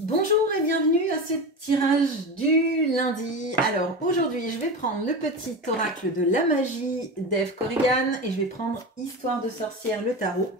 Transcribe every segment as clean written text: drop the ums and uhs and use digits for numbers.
Bonjour et bienvenue à ce tirage du lundi. Alors aujourd'hui je vais prendre le petit oracle de la magie d'Eve Corrigan et je vais prendre Histoire de sorcière le tarot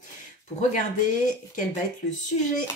pour regarder quel va être le sujet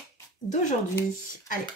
d'aujourd'hui. Allez,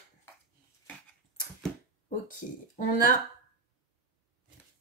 ok, on a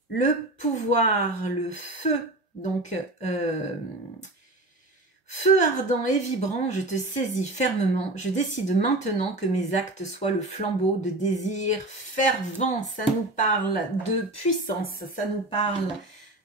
le pouvoir, le feu, donc feu ardent et vibrant, je te saisis fermement. Je décide maintenant que mes actes soient le flambeau de désir fervent. Ça nous parle de puissance, ça nous parle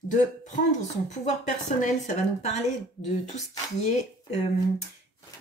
de prendre son pouvoir personnel. Ça va nous parler de tout ce qui est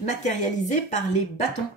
matérialisé par les bâtons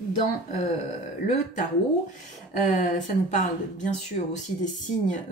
dans le tarot. Ça nous parle bien sûr aussi des signes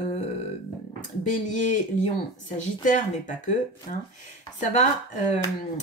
bélier, lion, sagittaire, mais pas que. Hein. Ça va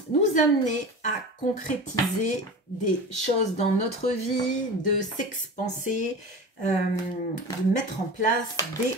nous amener à concrétiser des choses dans notre vie, de s'expanser, de mettre en place des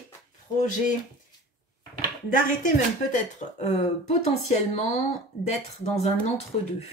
projets, d'arrêter même peut-être potentiellement d'être dans un entre-deux,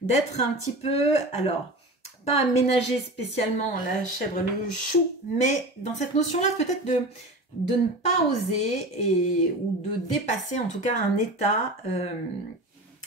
d'être un petit peu, alors pas aménager spécialement la chèvre, le chou, mais dans cette notion-là peut-être de ne pas oser ou de dépasser en tout cas un état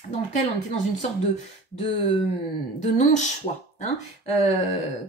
dans lequel on était dans une sorte de non-choix. Hein,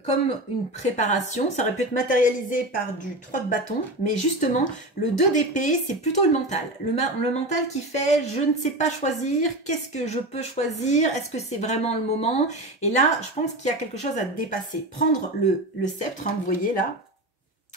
comme une préparation, ça aurait pu être matérialisé par du 3 de bâton, mais justement, le 2 d'épée, c'est plutôt le mental. Le mental qui fait, je ne sais pas choisir, qu'est-ce que je peux choisir, est-ce que c'est vraiment le moment? Et là, je pense qu'il y a quelque chose à dépasser. Prendre le sceptre, hein, vous voyez là,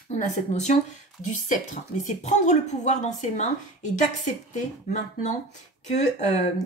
on a cette notion du sceptre, mais c'est prendre le pouvoir dans ses mains et d'accepter maintenant qu'il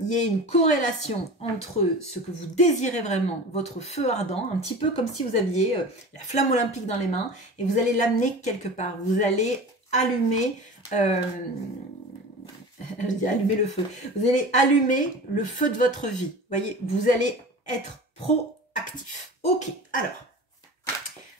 y ait une corrélation entre ce que vous désirez vraiment, votre feu ardent, un petit peu comme si vous aviez la flamme olympique dans les mains et vous allez l'amener quelque part, vous allez allumer, je dis allumer le feu, vous allez allumer le feu de votre vie, voyez, vous allez être proactif. Ok, alors,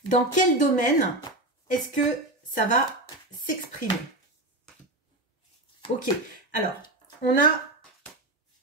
dans quel domaine est-ce que ça va s'exprimer? Ok, alors, on a...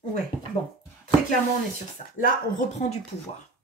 Ouais, bon, très clairement, on est sur ça. Là, on reprend du pouvoir.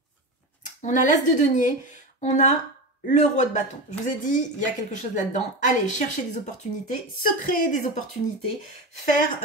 On a l'as de denier, on a le roi de bâton. Je vous ai dit, il y a quelque chose là-dedans. Allez, chercher des opportunités, se créer des opportunités, faire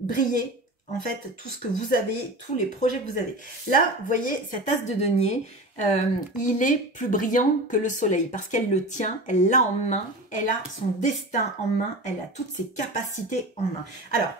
briller, en fait, tout ce que vous avez, tous les projets que vous avez. Là, vous voyez, cet as de denier, il est plus brillant que le soleil parce qu'elle le tient, elle l'a en main, elle a son destin en main, elle a toutes ses capacités en main. Alors,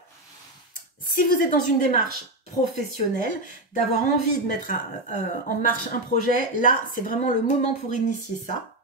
si vous êtes dans une démarche professionnelle, d'avoir envie de mettre en marche un projet, là, c'est vraiment le moment pour initier ça.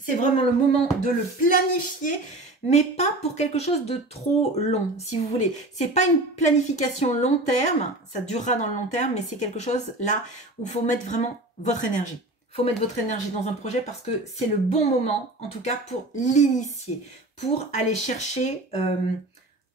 C'est vraiment le moment de le planifier, mais pas pour quelque chose de trop long, si vous voulez. C'est pas une planification long terme, ça durera dans le long terme, mais c'est quelque chose là où il faut mettre vraiment votre énergie. Il faut mettre votre énergie dans un projet parce que c'est le bon moment, en tout cas pour l'initier, pour aller chercher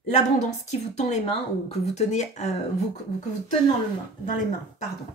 l'abondance qui vous tend les mains ou que vous tenez, que vous tenez dans les mains. Pardon.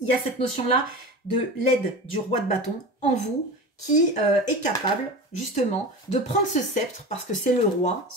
Il y a cette notion-là de l'aide du roi de bâton en vous, qui est capable justement de prendre ce sceptre parce que c'est le roi,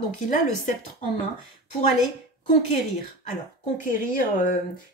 donc il a le sceptre en main pour aller conquérir. Alors, conquérir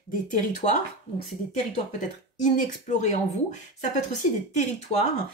des territoires, donc c'est des territoires peut-être inexplorés en vous, ça peut être aussi des territoires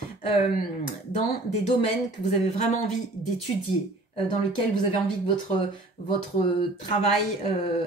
dans des domaines que vous avez vraiment envie d'étudier, dans lesquels vous avez envie que votre travail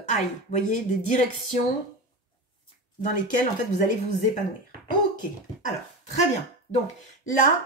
aille. Vous voyez, des directions dans lesquelles en fait vous allez vous épanouir. Ok, alors, très bien. Donc là,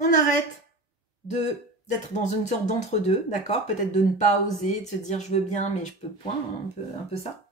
on arrête d'être dans une sorte d'entre-deux, d'accord? Peut-être de ne pas oser, de se dire je veux bien, mais je peux point, hein, un peu ça.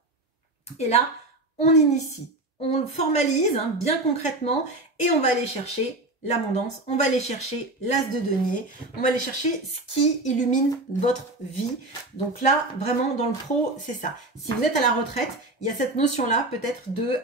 Et là, on initie, on le formalise hein, bien concrètement et on va aller chercher l'abondance, on va aller chercher l'as de denier, on va aller chercher ce qui illumine votre vie. Donc là, vraiment, dans le pro, c'est ça. Si vous êtes à la retraite, il y a cette notion-là peut-être de...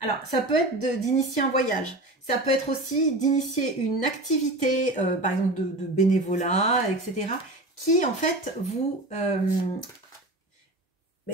alors, ça peut être d'initier un voyage. Ça peut être aussi d'initier une activité, par exemple de bénévolat, etc., qui, en fait, vous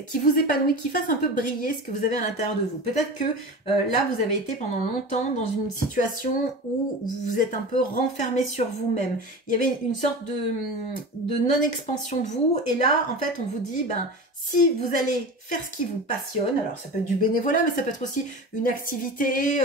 qui vous épanouit, qui fasse un peu briller ce que vous avez à l'intérieur de vous. Peut-être que là, vous avez été pendant longtemps dans une situation où vous vous êtes un peu renfermé sur vous-même. Il y avait une sorte de non-expansion de vous. Et là, en fait, on vous dit, ben, si vous allez faire ce qui vous passionne, alors ça peut être du bénévolat, mais ça peut être aussi une activité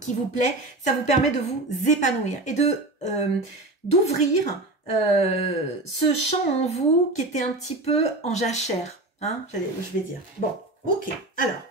qui vous plaît, ça vous permet de vous épanouir et d'ouvrir ce champ en vous qui était un petit peu en jachère, hein, je vais dire. Bon, ok, alors,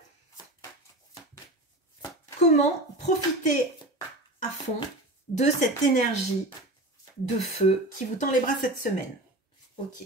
comment profiter à fond de cette énergie de feu qui vous tend les bras cette semaine? Ok.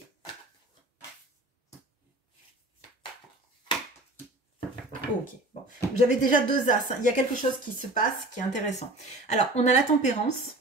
Ok, bon. J'avais déjà 2 as, il y a quelque chose qui se passe qui est intéressant. Alors, on a la tempérance.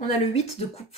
On a le 8 de coupe.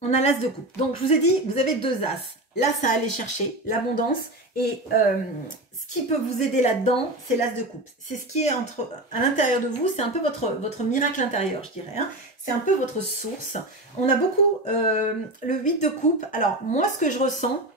On a l'as de coupe. Donc, je vous ai dit, vous avez 2 as. Là, ça allait chercher l'abondance. Et ce qui peut vous aider là-dedans, c'est l'as de coupe. C'est ce qui est à l'intérieur de vous. C'est un peu votre miracle intérieur, je dirais. Hein. C'est un peu votre source. On a beaucoup le 8 de coupe. Alors, moi, ce que je ressens,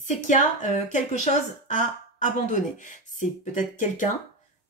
c'est qu'il y a quelque chose à abandonner. C'est peut-être quelqu'un.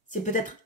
C'est peut-être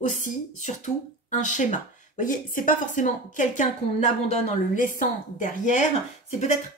aussi, surtout, un schéma. Vous voyez, c'est pas forcément quelqu'un qu'on abandonne en le laissant derrière, c'est peut-être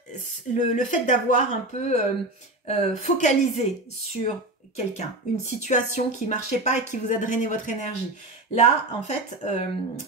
le fait d'avoir un peu focalisé sur quelqu'un, une situation qui marchait pas et qui vous a drainé votre énergie. Là, en fait,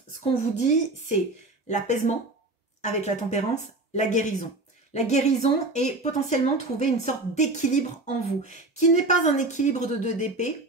ce qu'on vous dit, c'est l'apaisement avec la tempérance, la guérison. La guérison est potentiellement trouver une sorte d'équilibre en vous, qui n'est pas un équilibre de 2 d'épée.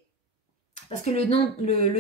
Parce que le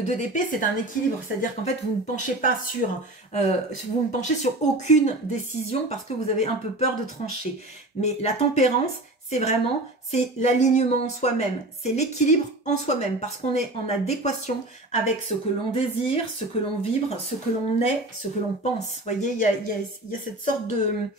2 d'épée, c'est un équilibre, c'est-à-dire qu'en fait, vous ne penchez pas sur, vous ne penchez sur aucune décision parce que vous avez un peu peur de trancher. Mais la tempérance, c'est vraiment, c'est l'alignement en soi-même, c'est l'équilibre en soi-même, parce qu'on est en adéquation avec ce que l'on désire, ce que l'on vibre, ce que l'on est, ce que l'on pense. Vous voyez, il y a cette sorte de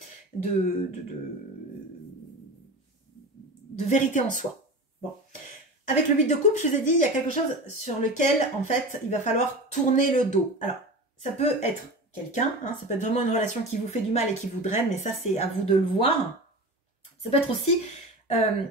vérité en soi. Bon. Avec le 8 de coupe, je vous ai dit, il y a quelque chose sur lequel, en fait, il va falloir tourner le dos. Alors, ça peut être quelqu'un, hein, ça peut être vraiment une relation qui vous fait du mal et qui vous draine, mais ça, c'est à vous de le voir. Ça peut être aussi,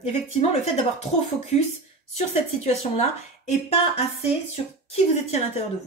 effectivement, le fait d'avoir trop focus sur cette situation-là et pas assez sur qui vous étiez à l'intérieur de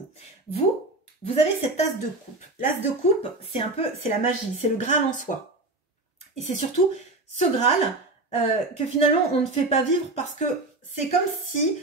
vous. Vous avez cet as de coupe. L'as de coupe, c'est la magie, c'est le Graal en soi. Et c'est surtout ce Graal que finalement, on ne fait pas vivre parce que c'est comme si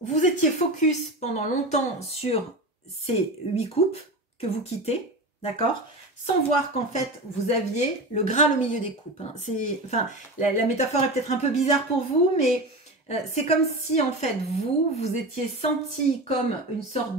vous étiez focus pendant longtemps sur ces 8 coupes que vous quittez, d'accord, sans voir qu'en fait, vous aviez le Graal au milieu des coupes. Hein. Enfin, la métaphore est peut-être un peu bizarre pour vous, mais c'est comme si, en fait, vous étiez senti comme une sorte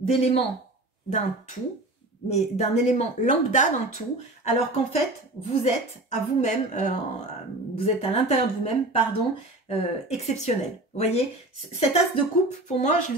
d'élément d'un tout, mais d'un élément lambda d'un tout, alors qu'en fait, vous êtes à vous-même, vous êtes à l'intérieur de vous-même, pardon, exceptionnel. Vous voyez, cet as de coupe, pour moi, je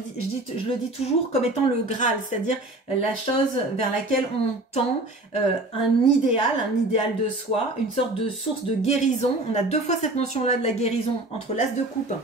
le dis toujours comme étant le Graal, c'est-à-dire la chose vers laquelle on tend, un idéal de soi, une sorte de source de guérison. On a 2 fois cette notion-là de la guérison entre l'as de coupe,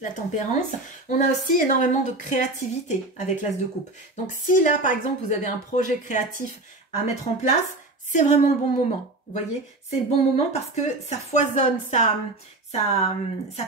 la tempérance. On a aussi énormément de créativité avec l'as de coupe. Donc si là, par exemple, vous avez un projet créatif à mettre en place, c'est vraiment le bon moment. Vous voyez, c'est le bon moment parce que ça foisonne, ça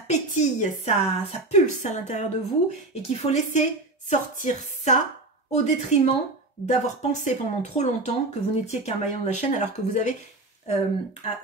pétille, ça pulse à l'intérieur de vous et qu'il faut laisser sortir ça au détriment d'avoir pensé pendant trop longtemps que vous n'étiez qu'un maillon de la chaîne alors que vous avez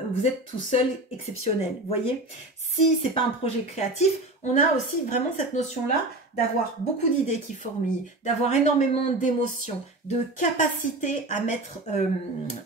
vous êtes tout seul exceptionnel. Vous voyez, si c'est pas un projet créatif, on a aussi vraiment cette notion-là d'avoir beaucoup d'idées qui fourmillent, d'avoir énormément d'émotions, de capacité à mettre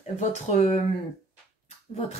votre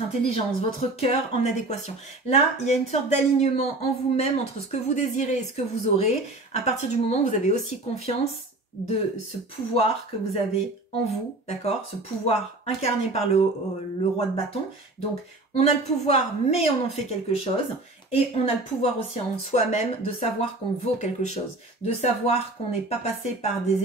intelligence, votre cœur en adéquation. Là, il y a une sorte d'alignement en vous-même entre ce que vous désirez et ce que vous aurez, à partir du moment où vous avez aussi confiance de ce pouvoir que vous avez en vous, d'accord? Ce pouvoir incarné par le roi de bâton. Donc, on a le pouvoir, mais on en fait quelque chose. Et on a le pouvoir aussi en soi-même de savoir qu'on vaut quelque chose, de savoir qu'on n'est pas passé par des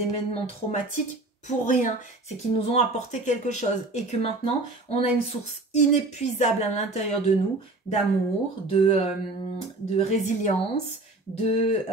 événements traumatiques pour rien. C'est qu'ils nous ont apporté quelque chose et que maintenant, on a une source inépuisable à l'intérieur de nous, d'amour, de résilience, de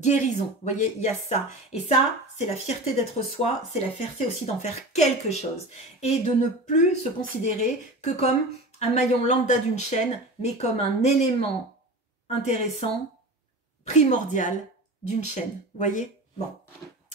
guérison. Vous voyez, il y a ça. Et ça, c'est la fierté d'être soi, c'est la fierté aussi d'en faire quelque chose. Et de ne plus se considérer que comme un maillon lambda d'une chaîne, mais comme un élément intéressant, primordial d'une chaîne. Vous voyez? Bon.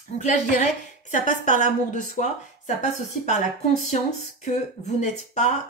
Donc là, je dirais que ça passe par l'amour de soi, ça passe aussi par la conscience que vous n'êtes pas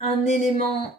un élément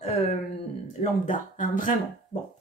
lambda, hein, vraiment. Bon.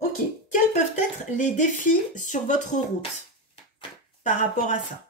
Ok, quels peuvent être les défis sur votre route par rapport à ça?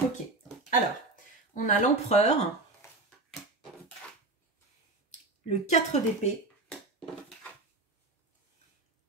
Ok, alors, on a l'empereur, le 4 d'épée,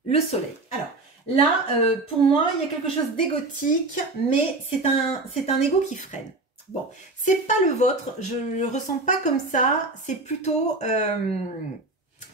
le soleil. Alors, là, pour moi, il y a quelque chose d'égotique, mais c'est un ego qui freine. Bon, c'est pas le vôtre, je le ressens pas comme ça, c'est plutôt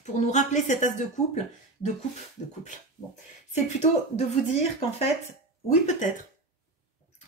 pour nous rappeler cet as de couple, bon, c'est plutôt de vous dire qu'en fait, oui peut-être,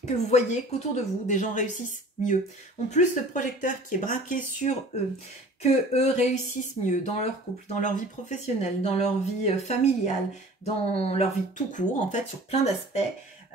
que vous voyez qu'autour de vous, des gens réussissent mieux, ont plus le projecteur qui est braqué sur eux, que eux réussissent mieux dans leur couple, dans leur vie professionnelle, dans leur vie familiale, dans leur vie tout court, en fait, sur plein d'aspects,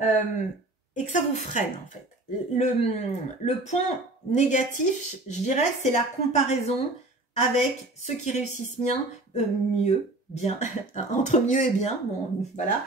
et que ça vous freine, en fait. Le point négatif, je dirais, c'est la comparaison avec ceux qui réussissent bien, entre mieux et bien, bon, voilà.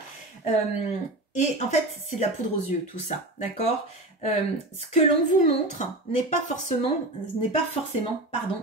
Et en fait, c'est de la poudre aux yeux, tout ça, d'accord? Ce que l'on vous montre n'est pas forcément,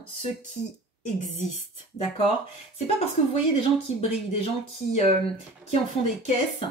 ce qui existe, d'accord? C'est pas parce que vous voyez des gens qui brillent, des gens qui en font des caisses,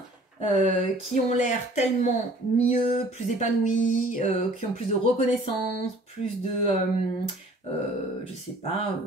qui ont l'air tellement mieux, plus épanouis, qui ont plus de reconnaissance, plus de, je sais pas,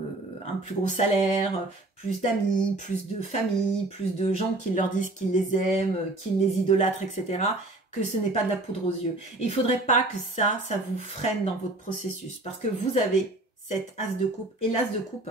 un plus gros salaire, plus d'amis, plus de famille, plus de gens qui leur disent qu'ils les aiment, qu'ils les idolâtrent, etc., que ce n'est pas de la poudre aux yeux. Et il ne faudrait pas que ça vous freine dans votre processus, parce que vous avez cet as de coupe, et l'as de coupe,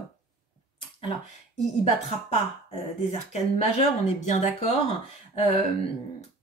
alors, il ne battra pas des arcanes majeures, on est bien d'accord,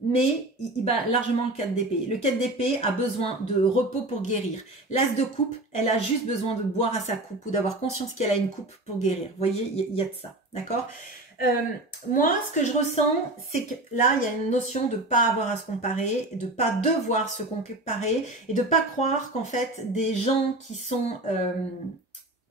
mais il bat largement le 4 d'épée. Le 4 d'épée a besoin de repos pour guérir. L'as de coupe, elle a juste besoin de boire à sa coupe ou d'avoir conscience qu'elle a une coupe pour guérir. Vous voyez, il y a de ça, d'accord? Moi, ce que je ressens, c'est que là, il y a une notion de ne pas avoir à se comparer, de ne pas devoir se comparer et de ne pas croire qu'en fait, des gens qui sont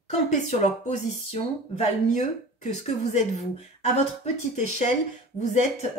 campés sur leur position valent mieux que ce que vous êtes vous. À votre petite échelle, vous êtes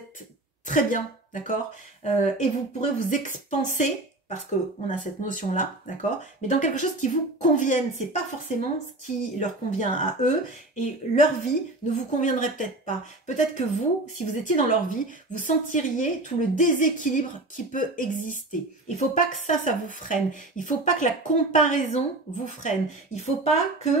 très bien, d'accord, et vous pourrez vous expanser, parce qu'on a cette notion-là, d'accord, mais dans quelque chose qui vous convienne. C'est pas forcément ce qui leur convient à eux, et leur vie ne vous conviendrait peut-être pas. Peut-être que vous, si vous étiez dans leur vie, vous sentiriez tout le déséquilibre qui peut exister. Il faut pas que ça vous freine. Il faut pas que la comparaison vous freine. Il faut pas que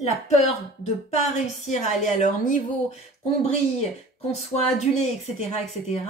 la peur de pas réussir à aller à leur niveau, qu'on brille, qu'on soit adulé, etc., etc.,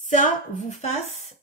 ça vous fasse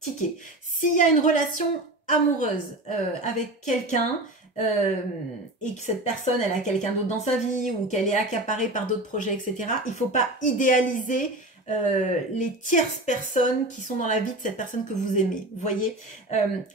tiquer. S'il y a une relation amoureuse avec quelqu'un et que cette personne, elle a quelqu'un d'autre dans sa vie ou qu'elle est accaparée par d'autres projets, etc., il ne faut pas idéaliser les tierces personnes qui sont dans la vie de cette personne que vous aimez. Vous voyez,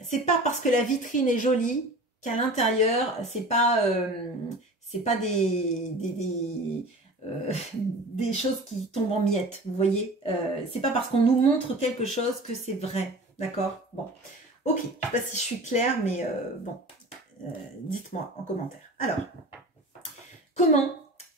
c'est pas parce que la vitrine est jolie qu'à l'intérieur, c'est pas des choses qui tombent en miettes, vous voyez. C'est pas parce qu'on nous montre quelque chose que c'est vrai, d'accord? Bon, ok, je sais pas si je suis claire, mais bon, dites-moi en commentaire. Alors, comment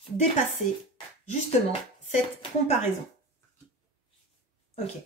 dépasser justement cette comparaison? Ok,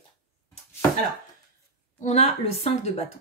alors, on a le 5 de bâton.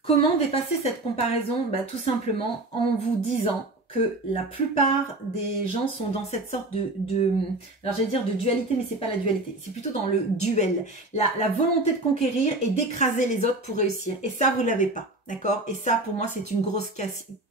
Comment dépasser cette comparaison? Bah, tout simplement en vous disant que la plupart des gens sont dans cette sorte alors j'allais dire de dualité, mais c'est pas la dualité, c'est plutôt dans le duel. La volonté de conquérir et d'écraser les autres pour réussir. Et ça, vous l'avez pas, d'accord? Et ça, pour moi, c'est une grosse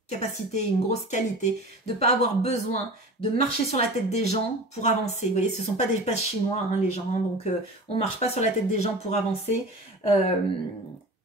capacité, une grosse qualité, de pas avoir besoin de marcher sur la tête des gens pour avancer. Vous voyez, ce sont pas des passes chinois, hein, les gens, hein, donc on marche pas sur la tête des gens pour avancer.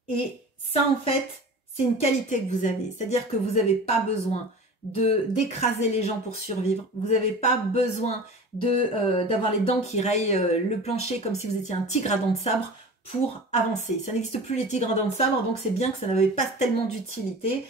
Et ça, en fait, c'est une qualité que vous avez. C'est-à-dire que vous n'avez pas besoin d'écraser les gens pour survivre. Vous n'avez pas besoin d'avoir les dents qui rayent le plancher comme si vous étiez un tigre à dents de sabre pour avancer. Ça n'existe plus les tigres à dents de sabre, donc c'est bien que ça n'avait pas tellement d'utilité.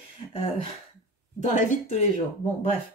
dans la vie de tous les jours. Bon, bref,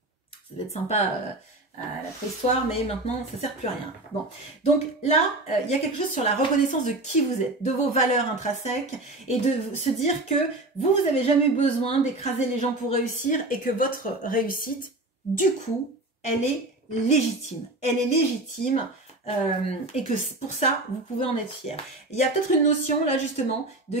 ça va être sympa à la préhistoire, mais maintenant, ça sert plus à rien. Bon, donc là, il y a quelque chose sur la reconnaissance de qui vous êtes, de vos valeurs intrinsèques, et de se dire que vous n'avez jamais eu besoin d'écraser les gens pour réussir, et que votre réussite, du coup, elle est légitime. Elle est légitime, et que pour ça, vous pouvez en être fier. Il y a peut-être une notion, là, justement, de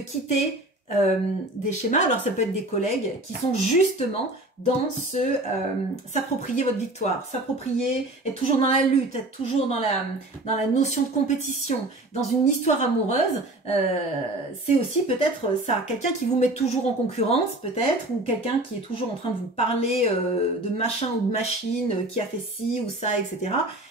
quitter des schémas. Alors, ça peut être des collègues qui sont justement dans s'approprier votre victoire, s'approprier, être toujours dans la lutte, être toujours dans la notion de compétition, dans une histoire amoureuse. C'est aussi peut-être ça, quelqu'un qui vous met toujours en concurrence, peut-être, ou quelqu'un qui est toujours en train de vous parler de machin ou de machine, qui a fait ci ou ça, etc.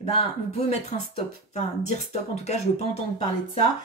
Ben, vous pouvez mettre un stop, enfin dire stop, en tout cas je ne veux pas entendre parler de ça.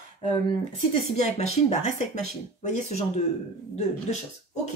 Si tu es si bien avec machine, bah reste avec machine. Vous voyez ce genre de choses. Ok,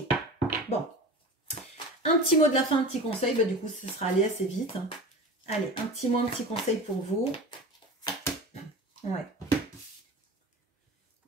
bon. Un petit mot de la fin, un petit conseil, bah, du coup ce sera allé assez vite. Allez, un petit mot, un petit conseil pour vous. Ouais.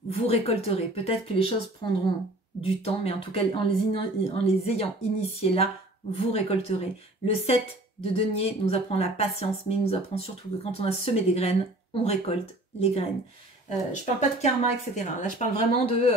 Vous récolterez. Peut-être que les choses prendront du temps, mais en tout cas en les ayant initiées là, vous récolterez. Le 7 de denier nous apprend la patience, mais il nous apprend surtout que quand on a semé des graines, on récolte les graines. Je ne parle pas de karma, etc. Là, je parle vraiment de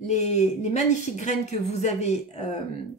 les magnifiques graines que vous avez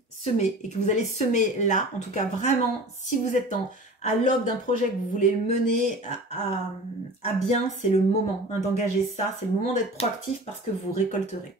semées et que vous allez semer là. En tout cas, vraiment, si vous êtes à l'aube d'un projet que vous voulez mener à bien, c'est le moment d'engager ça. C'est le moment d'être proactif parce que vous récolterez.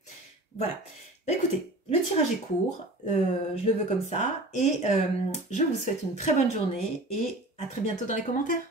Voilà. Bah, écoutez, le tirage est court. Je le veux comme ça. Et je vous souhaite une très bonne journée et à très bientôt dans les commentaires.